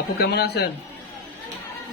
আপু কেমন আছেন?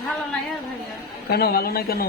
ভালো নাই আর ভাইয়া। কেন ভালো নাই কেন?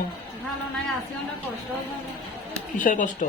ভালো নাই, আছি অনেক কষ্ট হবে। কিসের কষ্ট?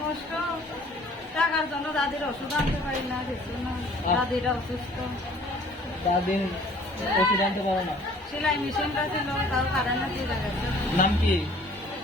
কষ্ট টাকার জন্য দাদির ওষুধ আনতে পারি না, কিছু না। দাদিরা অসুস্থ, দাদির ওষুধ আনতে পারে না। সেলাই মেশিনটা ছিল, তাও কারেন্টে চলে গেছে। নাম কি?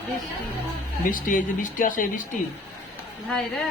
বৃষ্টি। বৃষ্টি, এই যে বৃষ্টি আসে এই বৃষ্টি? ভাই রে,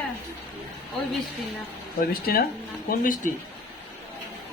ওই বৃষ্টি না। ওই বৃষ্টি না? কোন বৃষ্টি?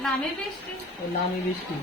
নামই বৃষ্টি। ওর নামই বৃষ্টি।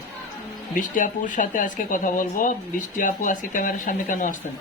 বৃষ্টি আপুর সাথে আজকে কথা বলবো। বৃষ্টি আপু আজকে ক্যামেরার সামনে কেন আসছেন?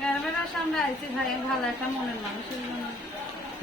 ক্যামেরার সামনে আইছি ভাই, ভালো একটা মনের মানুষের জন্য।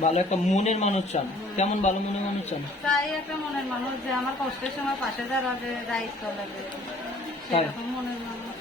ভালো একটা মনের মানুষ চান? কেমন ভালো মনের মানুষ চান? তাই একটা মনের মানুষ যে আমার কষ্টের সময় পাশে দাঁড়াবে, দায়িত্ব লাগবে, সেরকম মনের মানুষ।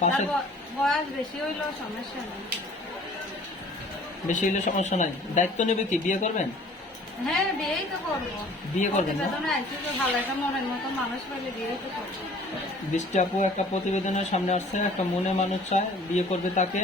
পাশে তার বয়স বেশি হইলেও সমস্যা নেই। বেশি হলে সমস্যা নাই। দায়িত্ব নেবে কি? বিয়ে করবেন? হ্যাঁ, বিয়েই তো করবো। বিয়ে করবেন না? প্রতিবেদনে আইছি তো, ভালো একটা মনের মতো মানুষ পেলে বিয়েই তো করবো। বৃষ্টি আপু একটা প্রতিবেদনের সামনে আসছে, একটা মনে মানুষ চায়, বিয়ে করবে তাকে।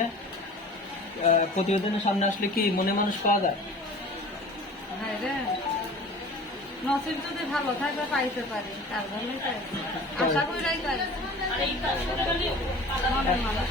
প্রতিবেদনের সামনে আসলে কি মনে মানুষ পাওয়া যায়? হ্যাঁ রে, নসিব যদি ভালো থাকে পাইতে পারি, তার জন্যই পাইছি। আশা করিই পাইছি। মনের মানুষ।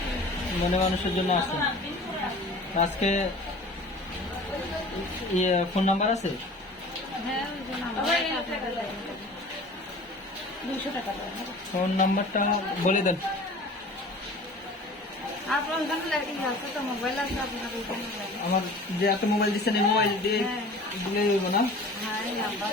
মনে মানুষের জন্য আসছে। আজকে ফোন নাম্বার আছে? হ্যাঁ, ওই যে নাম্বার 200 টাকা দেয়। ফোন নাম্বারটা বলে দেন। আপনার ওখানে লেখা আছে তো, মোবাইল আছে আপনার ওখানে লেখা। আমার যে একটা মোবাইল দিচ্ছেন এই মোবাইল দিয়ে হ্যাঁ। দিলে হইব না? হ্যাঁ, এই নাম্বার।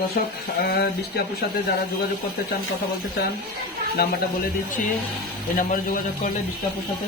দর্শক, বৃষ্টি আপুর সাথে যারা যোগাযোগ করতে চান, কথা বলতে চান, নাম্বারটা বলে দিচ্ছি। এই নাম্বারে যোগাযোগ করলে বৃষ্টি আপুর সাথে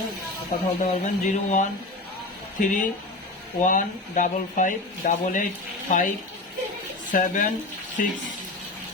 কথা বলতে পারবেন। 01315885876।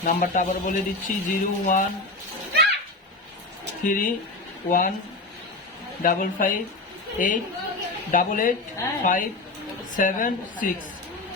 নাম্বারটা আবার বলে দিচ্ছি, 01315885876।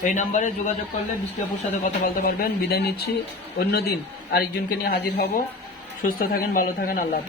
এই নাম্বারে যোগাযোগ করলে বৃষ্টি আপুর সাথে কথা বলতে পারবেন। বিদায় নিচ্ছি, অন্যদিন আরেকজনকে নিয়ে হাজির হব। সুস্থ থাকেন, ভালো থাকেন, আল্লাহ হাফেজ।